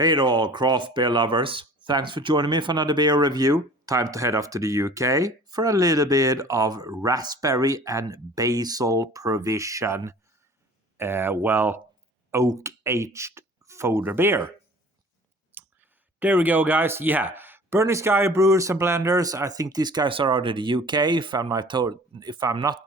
Hey to all craft beer lovers. Thanks for joining me for another beer review. Time to head off to the UK for a little bit of raspberry and basil provision. Oak-aged fodder beer. There we go, guys. Yeah, Burning Sky Brewers and Blenders. I think these guys are out of the UK. If I'm not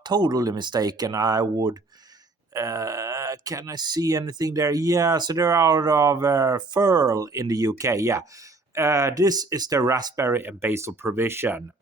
totally mistaken, I would. Can I see anything there? Yeah, so they're out of Furl in the UK. Yeah, this is the raspberry and basil provision.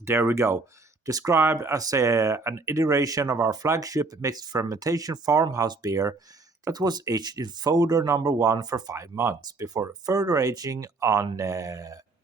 There we go. Described as an iteration of our flagship mixed fermentation farmhouse beer that was aged in fodder number 1 for 5 months before further aging on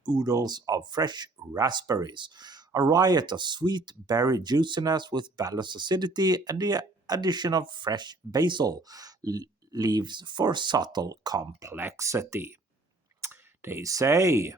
oodles of fresh raspberries. A riot of sweet berry juiciness with balanced acidity and the addition of fresh basil leaves for subtle complexity. They say.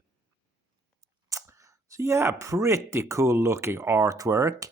So yeah, pretty cool looking artwork.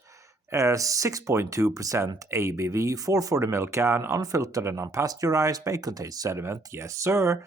6.2% ABV, 440 ml can, unfiltered and unpasteurized, may contain sediment, yes sir.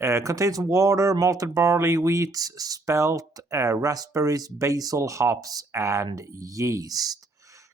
Contains water, malted barley, wheat, spelt, raspberries, basil, hops, and yeast.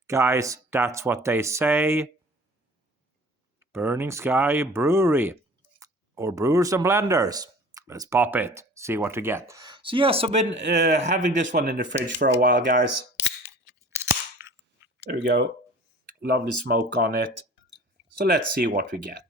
Guys, that's what they say. Burning Sky Brewery, or Brewers and Blenders. Let's pop it, see what we get. So yes, I've been having this one in the fridge for a while, guys. There we go. Lovely smoke on it. So let's see what we get.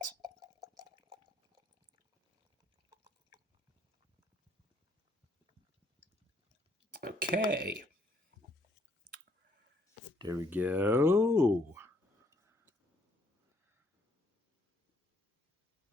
Okay. There we go.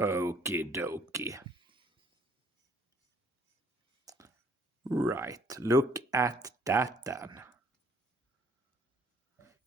Okie dokie. Right, look at that then.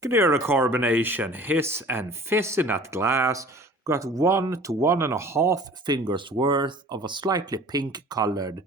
Clear carbonation, hiss and fizz in that glass. Got 1 to 1.5 fingers worth of a slightly pink colored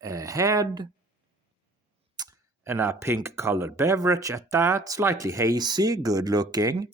head. And a pink colored beverage at that. Slightly hazy, good looking.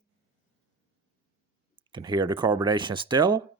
Can hear the carbonation still.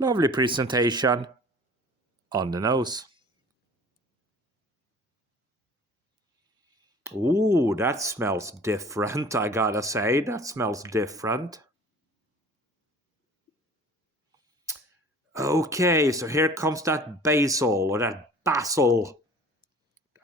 Lovely presentation on the nose. Ooh, that smells different, I gotta say. That smells different. Okay, so here comes that basil or that basil.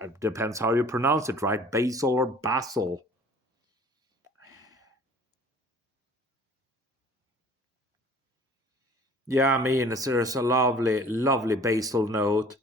It depends how you pronounce it, right? Basil or basil. Yeah, I mean, there's a lovely, lovely basil note.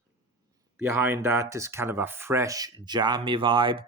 Behind that is kind of a fresh, jammy vibe.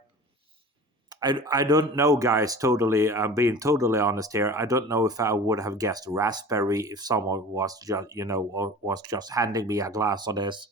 I don't know, guys. Totally, I'm being totally honest here. I don't know if I would have guessed raspberry if someone was just handing me a glass of this.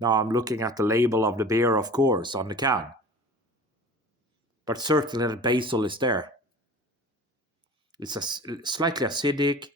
Now I'm looking at the label of the beer, of course, on the can, but certainly the basil is there. It's a slightly acidic,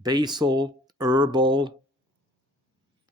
basil, herbal,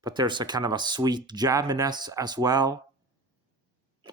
but there's a kind of a sweet jamminess as well.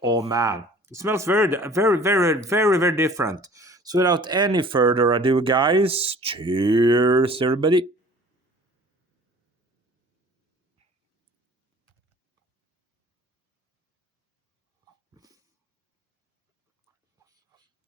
Oh man, it smells very, very, very, very, very different. So without any further ado, guys, cheers, everybody.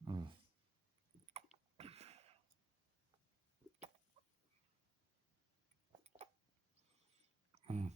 Mm. Mm.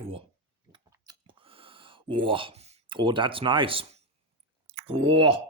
Oh. Oh. Oh, that's nice. Oh,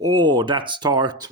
oh, that's tart.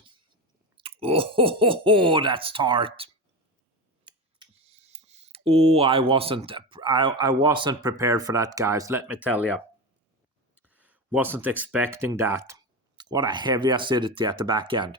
Oh, that's tart. Oh, I wasn't prepared for that, guys. Let me tell you. Wasn't expecting that. What a heavy acidity at the back end.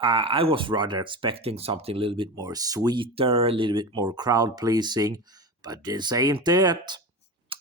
I was rather expecting something a little bit more sweeter, a little bit more crowd pleasing, but this ain't it.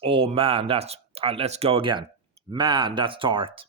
Oh man, that's let's go again. Man, that's tart.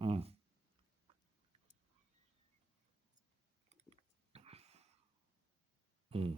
Mm. Mm.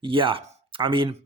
Yeah, I mean,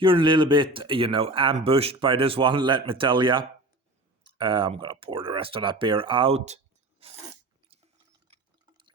You're a little bit, ambushed by this one, let me tell you. I'm going to pour the rest of that beer out.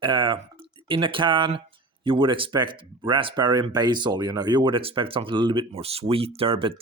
In a can, you would expect raspberry and basil. You would expect something a little bit more sweeter, but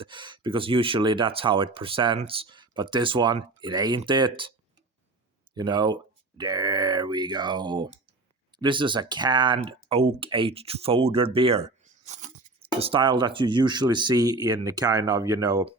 because usually that's how it presents. But this one, it ain't it. There we go. This is a canned oak-aged foundered beer. The style that you usually see in the kind of,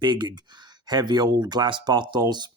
big, heavy old glass bottles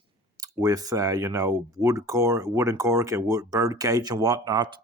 with, wooden cork and bird cage and whatnot.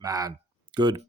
Man, good.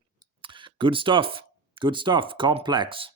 Good stuff. Good stuff. Complex.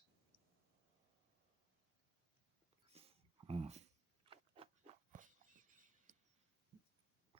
Mm.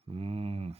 Mm.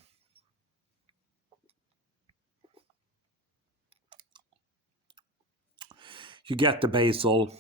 You get the basil,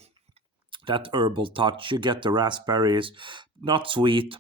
that herbal touch. You get the raspberries. Not sweet.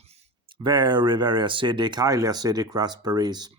Very, very acidic. Highly acidic raspberries.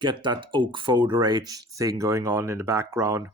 Get that oak fodder age thing going on in the background.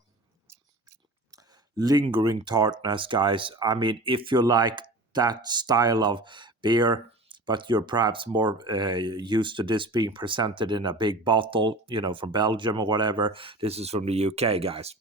Lingering tartness, guys. I mean, if you like that style of beer, but you're perhaps more used to this being presented in a big bottle, from Belgium or whatever, this is from the UK, guys.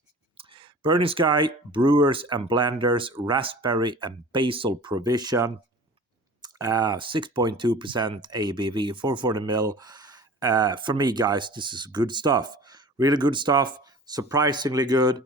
Burning Sky, Brewers and Blenders, Raspberry and Basil Provision, 6.2% ABV, 440 ml. For me, guys, this is good stuff. Really good stuff. Surprisingly good.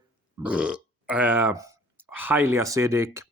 Highly acidic.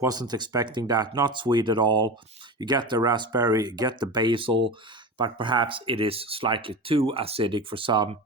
Wasn't expecting that. Not sweet at all. You get the raspberry, you get the basil, but perhaps it is slightly too acidic for some.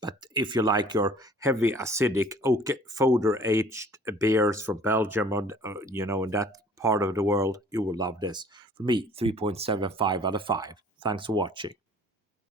But if you like your heavy acidic oak fodder aged beers from Belgium or in that part of the world, you will love this. For me, 3.75 out of 5. Thanks for watching.